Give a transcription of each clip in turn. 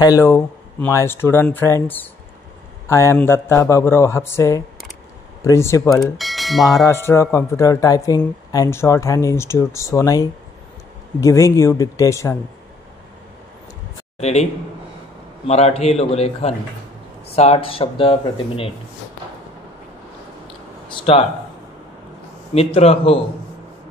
Hello, my student friends. I am Datta Baburao Hapse, Principal, Maharashtra Computer Typing and Shorthand Institute, Sonai, giving you dictation. Ready. Marathi लघुलेखन 60 शब्द प्रति minute. Start. मित्र हो.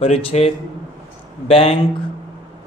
परिच्छेद. Bank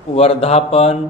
वर्धापन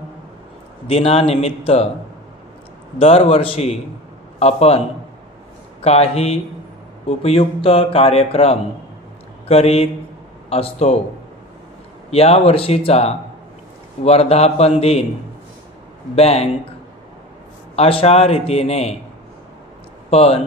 दिनानिमित्त दरवर्षी आपण काही उपयुक्त कार्यक्रम करीत असतो. या वर्षीचा वर्धापन दिन बँक अशा रीतीने पण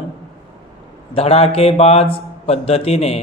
धडाकेबाज पद्धतीने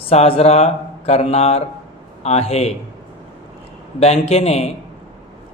साजरा करणार आहे. बँकेने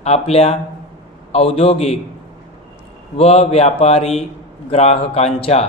आपल्या औद्योगिक व व्यापारी ग्राहकांच्या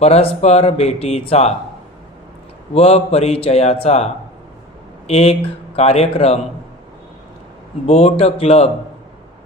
परस्पर भेटीचा व परिचयाचा एक कार्यक्रम बोट क्लब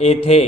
येथे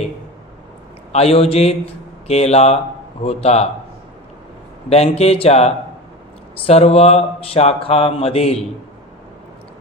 आयोजित केला होता. बँकेच्या सर्व शाखांमधील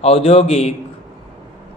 औद्योगिक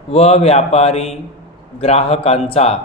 व व्यापारी ग्राहकांचा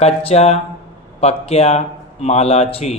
कच्च्या पक्क्या मालाची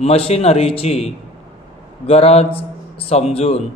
मशिनरीची गरज समजून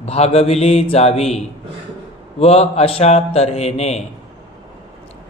भागविली जावी व अशा तऱ्हेने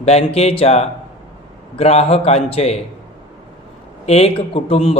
बँकेच्या ग्राहकांचे एक कुटुंब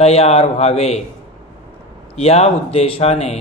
तयार व्हावे या उद्देशाने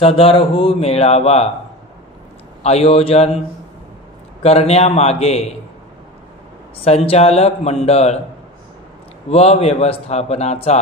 सदरहू मेळावा आयोजन करण्यामागे संचालक मंडळ व व्यवस्थापनाचा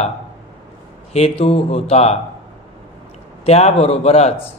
हेतू होता. त्याबरोबरच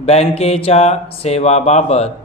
बँकेच्या सेवाबाबत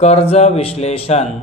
कर्ज विश्लेषण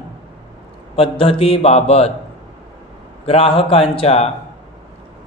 पद्धतीबाबत ग्राहकांच्या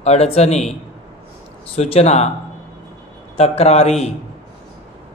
अडचणी सूचना तक्रारी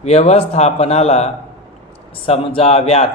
व्यवस्थापनाला समजाव्यात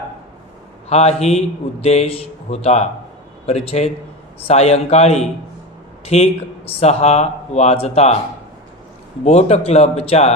हाही उद्देश होता. परिच्छेद. सायंकाळी ठीक 6 वाजता बोट क्लबच्या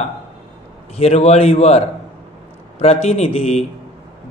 हिरवळीवर प्रतिनिधी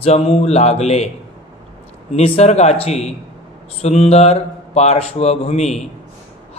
जमू लागले. निसर्गाची सुंदर पार्श्वभूमी,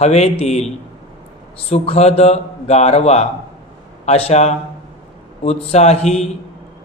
हवेतील सुखद गारवा अशा उत्साही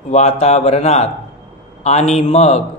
वातावरणात आणि मग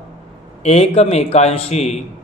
एकमेकांशी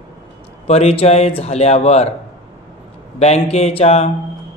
परिचय झाल्यावर बँकेच्या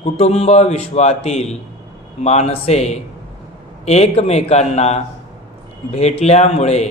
कुटुंब विश्वातील माणसे एकमेकांना भेटल्यामुळे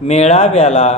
मेळाव्याला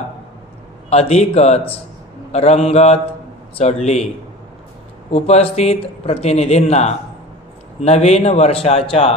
अधिकच रंगत चढली. उपस्थित प्रतिनिधींना नवीन वर्षाच्या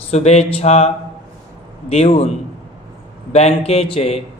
शुभेच्छा देऊन बँकेचे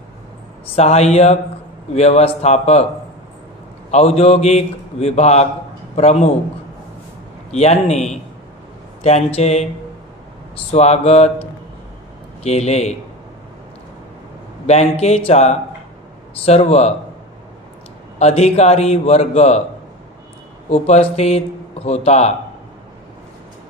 सहाय्यक व्यवस्थापक, औद्योगिक विभाग प्रमुख यांनी त्यांचे स्वागत केले. बँकेचा सर्व अधिकारी वर्ग उपस्थित होता.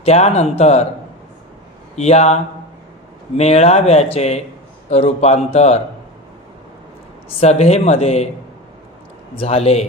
त्यानंतर या मेळाव्याचे रूपांतर सभेमध्ये झाले.